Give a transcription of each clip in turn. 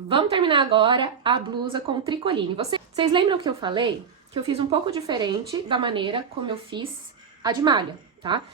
Vamos terminar agora a blusa com tricoline. Vocês lembram que eu falei que eu fiz um pouco diferente da maneira como eu fiz a de malha, tá?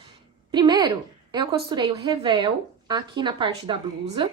Primeiro, eu costurei o revel aqui na parte da blusa,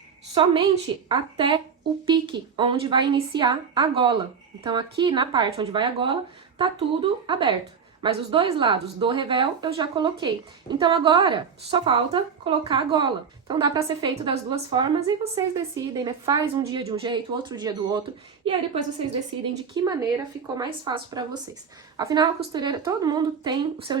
somente até o pique, onde vai iniciar a gola. Então, aqui na parte onde vai a gola, tá tudo aberto. Mas os dois lados do revel eu já coloquei. Então, agora, só falta colocar a gola. Então, dá pra ser feito das duas formas e vocês decidem, né? Faz um dia de um jeito, outro dia do outro. E aí, depois vocês decidem de que maneira ficou mais fácil pra vocês. Afinal, a costureira, todo mundo tem o seu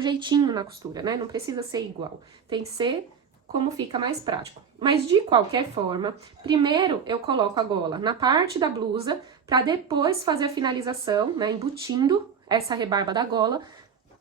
jeitinho na costura, né? Não precisa ser igual. Tem que ser como fica mais prático. Mas de qualquer forma, primeiro eu coloco a gola na parte da blusa, para depois fazer a finalização, né, embutindo essa rebarba da gola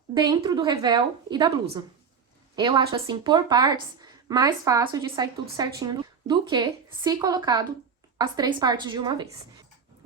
dentro do revel e da blusa. Eu acho assim, por partes, mais fácil de sair tudo certinho do que se colocado as 3 partes de uma vez.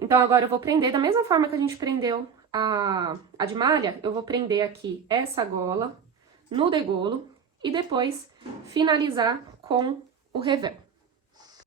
Então agora eu vou prender da mesma forma que a gente prendeu a de malha, eu vou prender aqui essa gola no degolo e depois finalizar com o revel.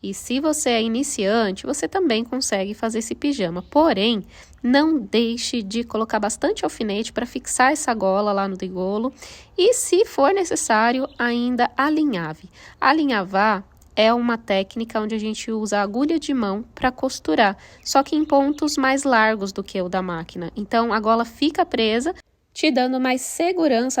E se você é iniciante, você também consegue fazer esse pijama. Porém, não deixe de colocar bastante alfinete para fixar essa gola lá no degolo. E se for necessário, ainda alinhave. Alinhavar é uma técnica onde a gente usa a agulha de mão para costurar, só que em pontos mais largos do que o da máquina. Então, a gola fica presa, te dando mais segurança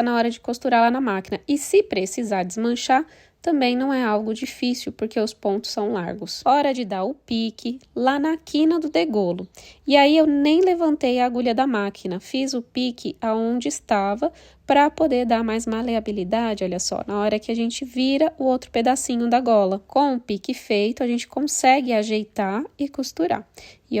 na hora de costurar lá na máquina. E se precisar desmanchar, também não é algo difícil, porque os pontos são largos. Hora de dar o pique lá na quina do degolo. E aí eu nem levantei a agulha da máquina, fiz o pique aonde estava para poder dar mais maleabilidade, olha só, na hora que a gente vira o outro pedacinho da gola. Com o pique feito, a gente consegue ajeitar e costurar. E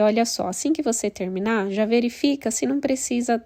olha só, assim que você terminar, já verifica se não precisa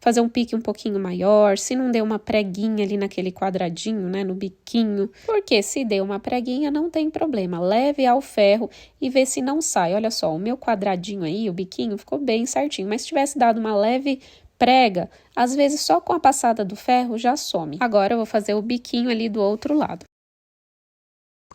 fazer um pique um pouquinho maior, se não deu uma preguinha ali naquele quadradinho, né, no biquinho, porque se deu uma preguinha não tem problema, leve ao ferro e vê se não sai. Olha só, o meu quadradinho aí, o biquinho, ficou bem certinho, mas se tivesse dado uma leve prega, às vezes só com a passada do ferro já some. Agora eu vou fazer o biquinho ali do outro lado.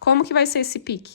Como que vai ser esse pique?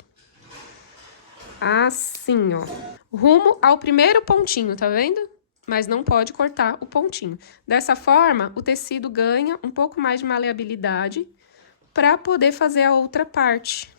Assim, ó, rumo ao primeiro pontinho, tá vendo? Mas não pode cortar o pontinho. Dessa forma, o tecido ganha um pouco mais de maleabilidade para poder fazer a outra parte.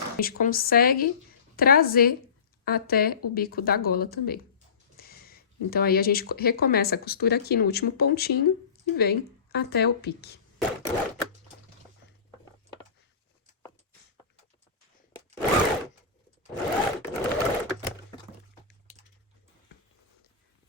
A gente consegue trazer até o bico da gola também. Então, aí a gente recomeça a costura aqui no último pontinho e vem até o pique.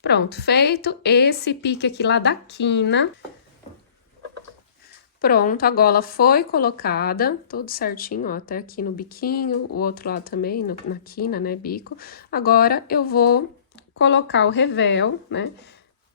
Pronto, feito esse pique aqui lá da quina. Pronto, a gola foi colocada, tudo certinho, ó, até aqui no biquinho, o outro lado também, na quina, né, bico. Agora, eu vou colocar o revel, né,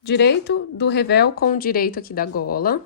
direito do revel com o direito aqui da gola.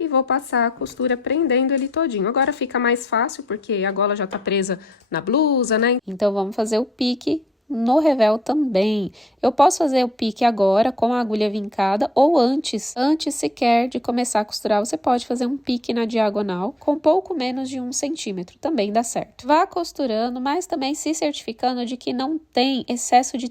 E vou passar a costura prendendo ele todinho. Agora fica mais fácil, porque a gola já tá presa na blusa, né? Então, vamos fazer o pique no revel também. Eu posso fazer o pique agora com a agulha vincada ou antes sequer de começar a costurar, você pode fazer um pique na diagonal com pouco menos de 1 centímetro, também dá certo. Vá costurando, mas também se certificando de que não tem excesso de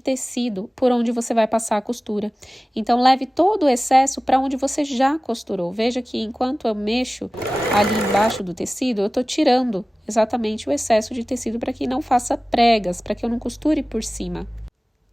tecido por onde você vai passar a costura. Então, leve todo o excesso para onde você já costurou. Veja que enquanto eu mexo ali embaixo do tecido, eu tô tirando exatamente o excesso de tecido para que não faça pregas, para que eu não costure por cima.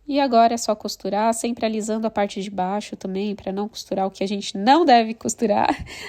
E agora é só costurar, sempre alisando a parte de baixo também, para não costurar o que a gente não deve costurar.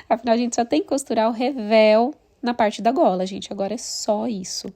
Afinal, a gente só tem que costurar o revel na parte da gola, gente. Agora é só isso.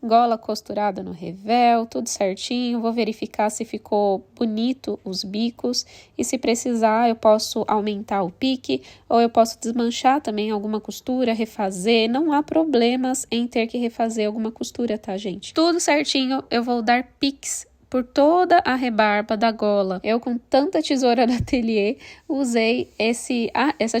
gola costurada no revel, tudo certinho. Vou verificar se ficou bonito os bicos e se precisar eu posso aumentar o pique ou eu posso desmanchar também alguma costura, refazer. Não há problemas em ter que refazer alguma costura, tá, gente? Tudo certinho, eu vou dar piques por toda a rebarba da gola. Eu, com tanta tesoura da Atelier, usei essa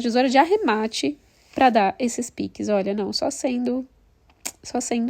tesoura de arremate para dar esses piques. Olha, não, só sendo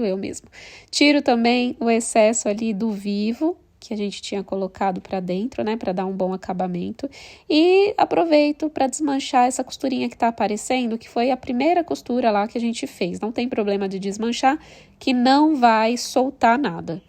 eu mesmo. Tiro também o excesso ali do vivo, que a gente tinha colocado para dentro, né, para dar um bom acabamento. E aproveito para desmanchar essa costurinha que tá aparecendo, que foi a primeira costura lá que a gente fez. Não tem problema de desmanchar, que não vai soltar nada.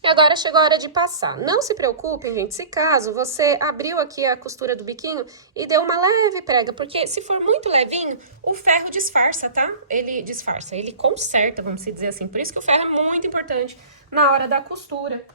E agora chegou a hora de passar. Não se preocupem, gente, se caso você abriu aqui a costura do biquinho e deu uma leve prega, porque se for muito levinho, o ferro disfarça, tá? Ele disfarça, ele conserta, vamos dizer assim. Por isso que o ferro é muito importante na hora da costura.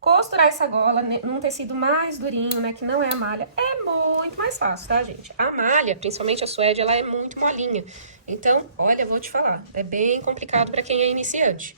Costurar essa gola num tecido mais durinho, né, que não é a malha, é muito mais fácil, tá, gente? A malha, principalmente a suede, ela é muito molinha. Então, olha, vou te falar, é bem complicado para quem é iniciante.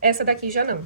Essa daqui já não.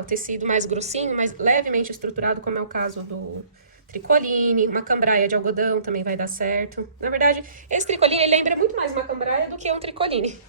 O tecido mais grossinho, mais levemente estruturado, como é o caso do tricoline, uma cambraia de algodão também vai dar certo. Na verdade, esse tricoline ele lembra muito mais uma cambraia do que um tricoline.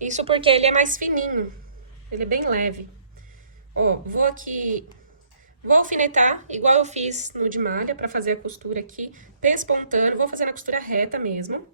Isso porque ele é mais fininho, ele é bem leve. Ó, vou alfinetar, igual eu fiz no de malha, pra fazer a costura aqui, pespontando, vou fazer na costura reta mesmo.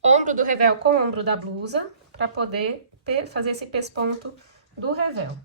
Ombro do revel com ombro da blusa, para poder fazer esse pesponto do revel.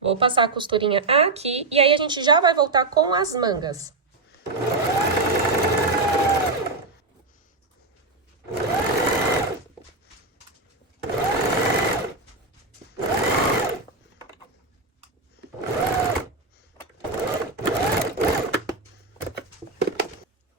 Vou passar a costurinha aqui, e aí a gente já vai voltar com as mangas.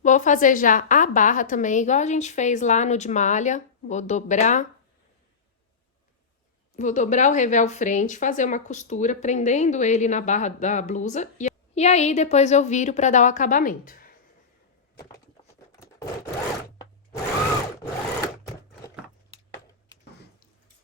Vou fazer já a barra também, igual a gente fez lá no de malha. Vou dobrar o revel frente, fazer uma costura, prendendo ele na barra da blusa. E aí, depois eu viro para dar o acabamento.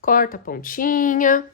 Corta a pontinha.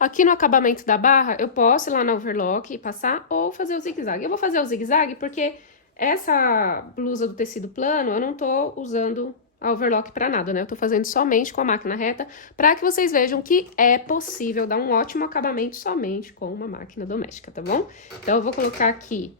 Aqui no acabamento da barra, eu posso ir lá na overlock e passar ou fazer o zigue-zague. Eu vou fazer o zigue-zague porque essa blusa do tecido plano, eu não tô usando a overlock pra nada, né? Eu tô fazendo somente com a máquina reta, pra que vocês vejam que é possível dar um ótimo acabamento somente com uma máquina doméstica, tá bom? Então, eu vou colocar aqui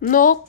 no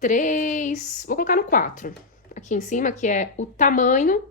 3, vou colocar no 4, aqui em cima, que é o tamanho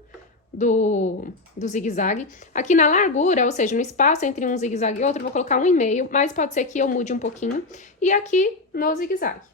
do zigue-zague. Aqui na largura, ou seja, no espaço entre um zigue-zague e outro, eu vou colocar 1,5, mas pode ser que eu mude um pouquinho. E aqui no zigue-zague.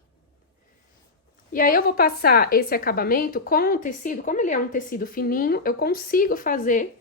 E aí eu vou passar esse acabamento com o tecido, como ele é um tecido fininho, eu consigo fazer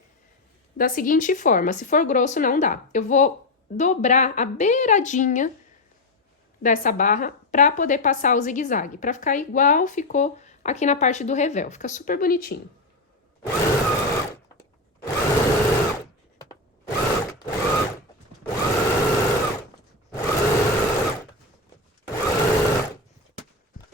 da seguinte forma, se for grosso não dá. Eu vou dobrar a beiradinha dessa barra pra poder passar o zigue-zague, pra ficar igual ficou aqui na parte do revel, fica super bonitinho.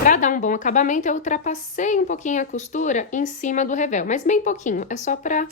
Para dar um bom acabamento, eu ultrapassei um pouquinho a costura em cima do revel, mas bem pouquinho, é só para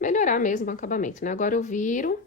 melhorar mesmo o acabamento, né? Agora eu viro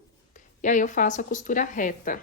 e aí eu faço a costura reta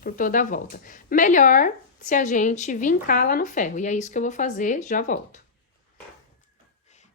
por toda a volta. Melhor se a gente vincar lá no ferro, e é isso que eu vou fazer, já volto.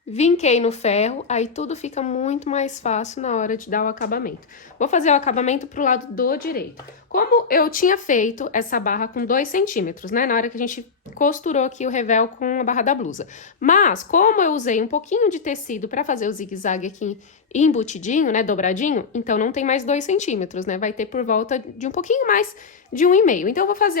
Vinquei no ferro, aí tudo fica muito mais fácil na hora de dar o acabamento. Vou fazer o acabamento pro lado do direito. Como eu tinha feito essa barra com 2 centímetros, né? Na hora que a gente costurou aqui o revel com a barra da blusa. Mas, como eu usei um pouquinho de tecido pra fazer o zigue-zague aqui embutidinho, né? Dobradinho, então não tem mais 2 centímetros, né? Vai ter por volta de um pouquinho mais de 1,5. Então, eu vou fazer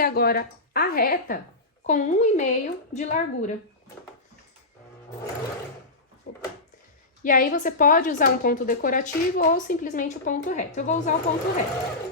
agora a reta com 1,5 de largura. E aí, você pode usar um ponto decorativo ou simplesmente o ponto reto. Eu vou usar o ponto reto.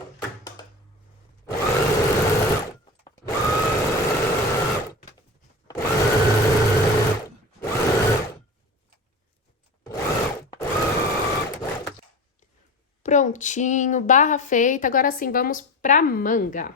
Prontinho, barra feita. Agora sim, vamos pra manga.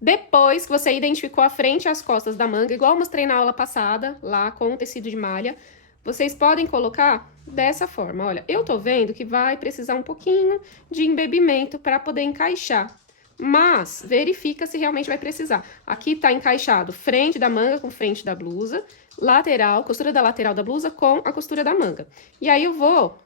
Depois que você identificou a frente e as costas da manga, igual eu mostrei na aula passada, lá com o tecido de malha, vocês podem colocar dessa forma. Olha, eu tô vendo que vai precisar um pouquinho de embebimento para poder encaixar. Mas, verifica se realmente vai precisar. Aqui tá encaixado frente da manga com frente da blusa, lateral, costura da lateral da blusa com a costura da manga. E aí eu vou,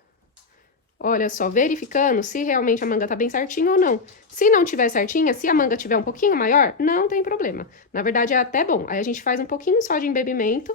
olha só, verificando se realmente a manga tá bem certinha ou não. Se não tiver certinha, se a manga tiver um pouquinho maior, não tem problema. Na verdade, é até bom. Aí a gente faz um pouquinho só de embebimento,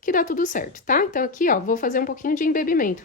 que dá tudo certo, tá? Então, aqui, ó, vou fazer um pouquinho de embebimento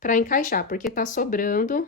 pra encaixar, porque tá sobrando,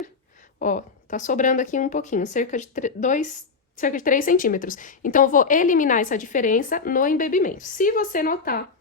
ó, tá sobrando aqui um pouquinho, cerca de 3 centímetros. Então, eu vou eliminar essa diferença no embebimento. Se você notar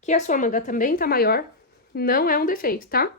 que a sua manga também tá maior, não é um defeito, tá?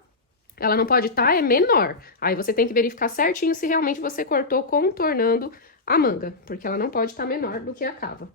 Ela não pode estar, é menor. Aí, você tem que verificar certinho se realmente você cortou contornando a manga, porque ela não pode estar menor do que a cava.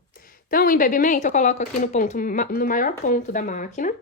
Então, o embebimento eu coloco aqui no maior ponto da máquina,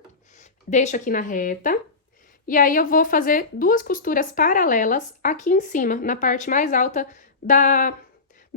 deixo aqui na reta, e aí eu vou fazer 2 costuras paralelas aqui em cima, na parte mais alta da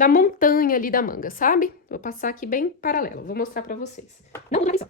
montanha ali da manga, sabe? Vou passar aqui bem paralelo, vou mostrar pra vocês. Não muda a visão.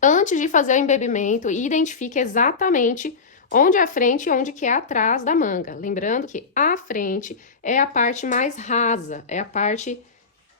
Antes de fazer o embebimento, identifique exatamente onde é a frente e onde que é atrás da manga. Lembrando que a frente é a parte mais rasa, é a parte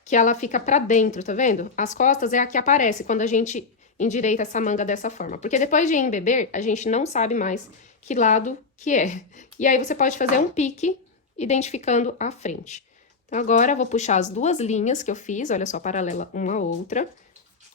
que ela fica pra dentro, tá vendo? As costas é a que aparece quando a gente endireita essa manga dessa forma. Porque depois de embeber, a gente não sabe mais que lado que é. E aí, você pode fazer um pique identificando a frente. Então, agora, eu vou puxar as 2 linhas que eu fiz, olha só, paralela uma à outra.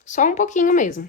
Só um pouquinho mesmo.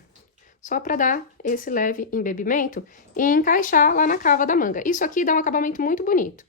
Só pra dar esse leve embebimento e encaixar lá na cava da manga. Isso aqui dá um acabamento muito bonito,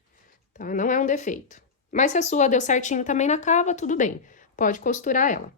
tá? Não é um defeito. Mas se a sua deu certinho também na cava, tudo bem. Pode costurar ela.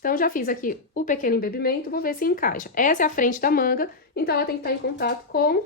Então, já fiz aqui o pequeno embebimento, vou ver se encaixa. Essa é a frente da manga, então ela tem que estar em contato com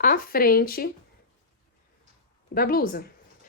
a frente da blusa.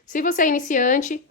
Se você é iniciante,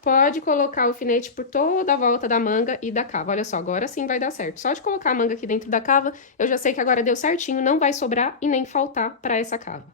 pode colocar o alfinete por toda a volta da manga e da cava. Olha só, agora sim vai dar certo. Só de colocar a manga aqui dentro da cava, eu já sei que agora deu certinho, não vai sobrar e nem faltar para essa cava.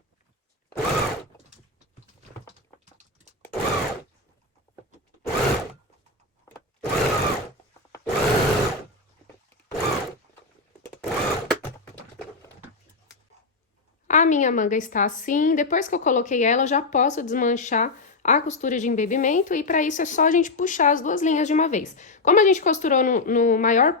A minha manga está assim, depois que eu coloquei ela, eu já posso desmanchar a costura de embebimento e para isso é só a gente puxar as 2 linhas de uma vez. Como a gente costurou no maior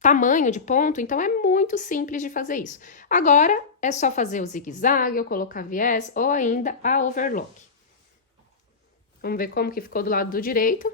tamanho de ponto, então é muito simples de fazer isso. Agora, é só fazer o zigue-zague, ou colocar viés, ou ainda a overlock. Vamos ver como que ficou do lado do direito.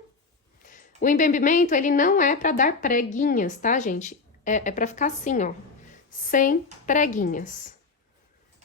O embebimento, ele não é para dar preguinhas, tá, gente? É para ficar assim, ó, sem preguinhas.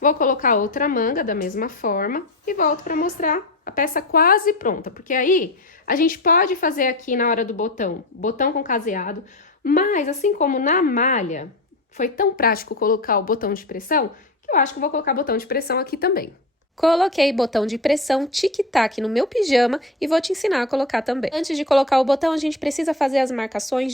Vou colocar outra manga da mesma forma e volto para mostrar a peça quase pronta. Porque aí, a gente pode fazer aqui na hora do botão com caseado, mas assim como na malha, foi tão prático colocar o botão de pressão, que eu acho que eu vou colocar botão de pressão aqui também. Coloquei botão de pressão tic-tac no meu pijama e vou te ensinar a colocar também. Antes de colocar o botão, a gente precisa fazer as marcações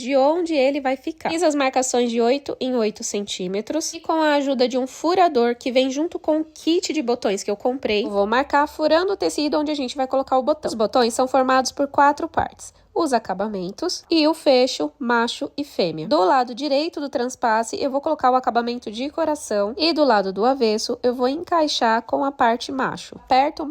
de onde ele vai ficar. Fiz as marcações de 8 em 8 centímetros e com a ajuda de um furador que vem junto com o kit de botões que eu comprei, eu vou marcar furando o tecido onde a gente vai colocar o botão. Os botões são formados por 4 partes. Os acabamentos e o fecho macho e fêmea. Do lado direito do transpasse, eu vou colocar o acabamento de coração e do lado do avesso, eu vou encaixar com a parte macho. Aperta um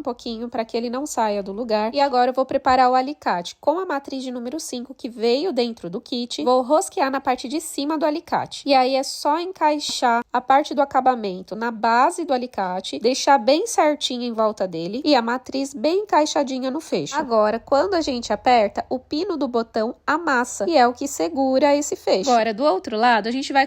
pouquinho para que ele não saia do lugar. E agora eu vou preparar o alicate com a matriz de número 5 que veio dentro do kit. Vou rosquear na parte de cima do alicate. E aí é só encaixar a parte do acabamento na base do alicate, deixar bem certinho em volta dele e a matriz bem encaixadinha no fecho. Agora, quando a gente aperta, o pino do botão amassa, e é o que segura esse fecho. Agora, do outro lado, a gente vai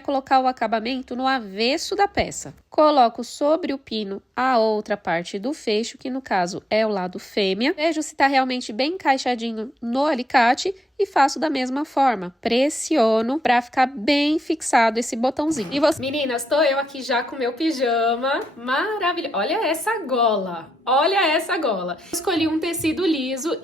colocar o acabamento no avesso da peça. Coloco sobre o pino a outra parte do fecho, que no caso é o lado fêmea. Vejo se está realmente bem encaixadinho no alicate e faço da mesma forma. Pressiono para ficar bem fixado esse botãozinho. E você... Meninas, tô eu aqui já com meu pijama maravilhoso. Olha essa gola, olha essa gola. Escolhi um tecido liso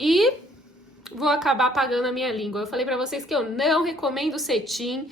e vou acabar apagando a minha língua. Eu falei pra vocês que eu não recomendo cetim.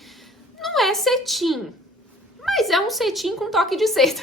Não é cetim, mas é um cetim com toque de seda.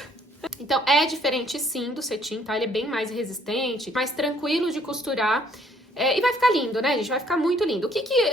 Então é diferente sim do cetim, tá? Ele é bem mais resistente, mais tranquilo de costurar. E vai ficar lindo, né, gente? Vai ficar muito lindo.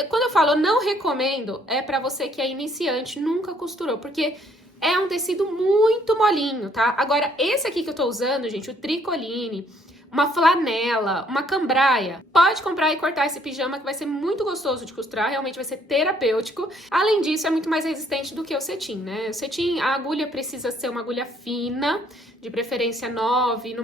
Quando eu falo não recomendo, é pra você que é iniciante, nunca costurou, porque é um tecido muito molinho, tá? Agora, esse aqui que eu tô usando, gente, o tricoline, uma flanela, uma cambraia, pode comprar e cortar esse pijama que vai ser muito gostoso de costurar, realmente vai ser terapêutico. Além disso, é muito mais resistente do que o cetim, né? O cetim, a agulha precisa ser uma agulha fina, de preferência 9, no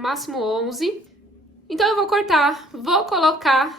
máximo 11. Então eu vou cortar, vou colocar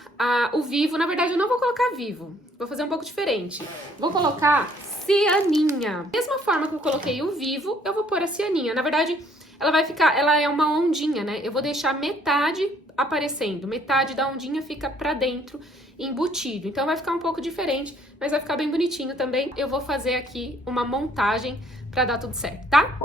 o vivo, na verdade eu não vou colocar vivo, vou fazer um pouco diferente. Vou colocar cianinha. Da mesma forma que eu coloquei o vivo, eu vou pôr a cianinha. Na verdade, ela vai ficar, ela é uma ondinha, né? Eu vou deixar metade aparecendo, metade da ondinha fica pra dentro, embutido. Então vai ficar um pouco diferente, mas vai ficar bem bonitinho também. Eu vou fazer aqui uma montagem pra dar tudo certo, tá?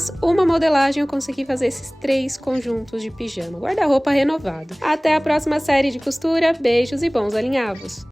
apenas uma modelagem eu consegui fazer esses 3 conjuntos de pijama. Guarda-roupa renovado. Até a próxima série de costura. Beijos e bons alinhavos!